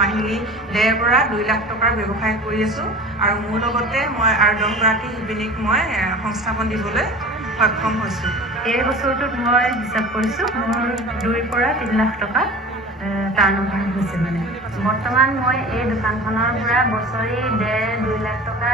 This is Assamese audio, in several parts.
মাহিলী 1.5 পৰা 2 লাখ টকাৰ ব্যৱসায় কৰি আছোঁ আৰু মোৰ লগতে মই আৰু 10 গৰাকী শিপিনীক মই সংস্থাপন দিবলৈ সক্ষম হৈছোঁ। এই বছৰটোত মই হিচাপ কৰিছোঁ মোৰ 2 পৰা 3 লাখ টকা টাৰ্ণঅভাৰ হৈছে মানে। বৰ্তমান মই এই দোকানখনৰ পৰা বছৰি 1.5-2 লাখ টকা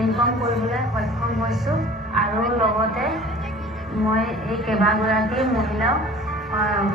ইনকম কৰিবলৈ সক্ষম হৈছোঁ আৰু লগতে মই এই কেইবাগৰাকী মহিলাক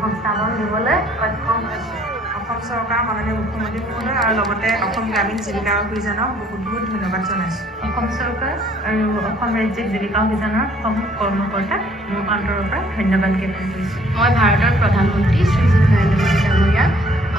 সংস্থাপন দিবলৈ সক্ষম হৈছোঁ। অসম চৰকাৰ মাননীয় মুখ্যমন্ত্ৰী মহোদয় আৰু লগতে অসম গ্ৰামীণ জীৱিকা অভিযানক বহুত ধন্যবাদ জনাইছোঁ। অসম চৰকাৰ আৰু অসম ৰাজ্যিক জীৱিকা অভিযানৰ সমূহ কৰ্মকৰ্তাক মোৰ অন্তৰৰ পৰা ধন্যবাদ জ্ঞাপন কৰিছোঁ। মই ভাৰতৰ প্ৰধানমন্ত্ৰী শ্ৰীযুত নৰেন্দ্ৰ মোদী ডাঙৰীয়া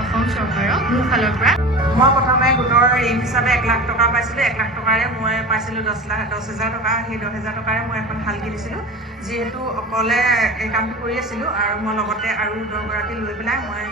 অসম চৰকাৰক মোৰ ফালৰ পৰা মই প্ৰথমে গোটৰ ঋণ হিচাপে 1 লাখ টকা পাইছিলোঁ। 1 লাখ টকাৰে মই পাইছিলোঁ 10,000 টকা। সেই 10,000 টকাৰে মই এখন শাল কিনিছিলোঁ। যিহেতু অকলে এই কামটো কৰি আছিলোঁ আৰু মই লগতে আৰু 10 গৰাকী লৈ পেলাই মই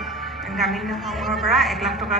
গ্ৰামীণ সংঘৰ পৰা 1 লাখ টকা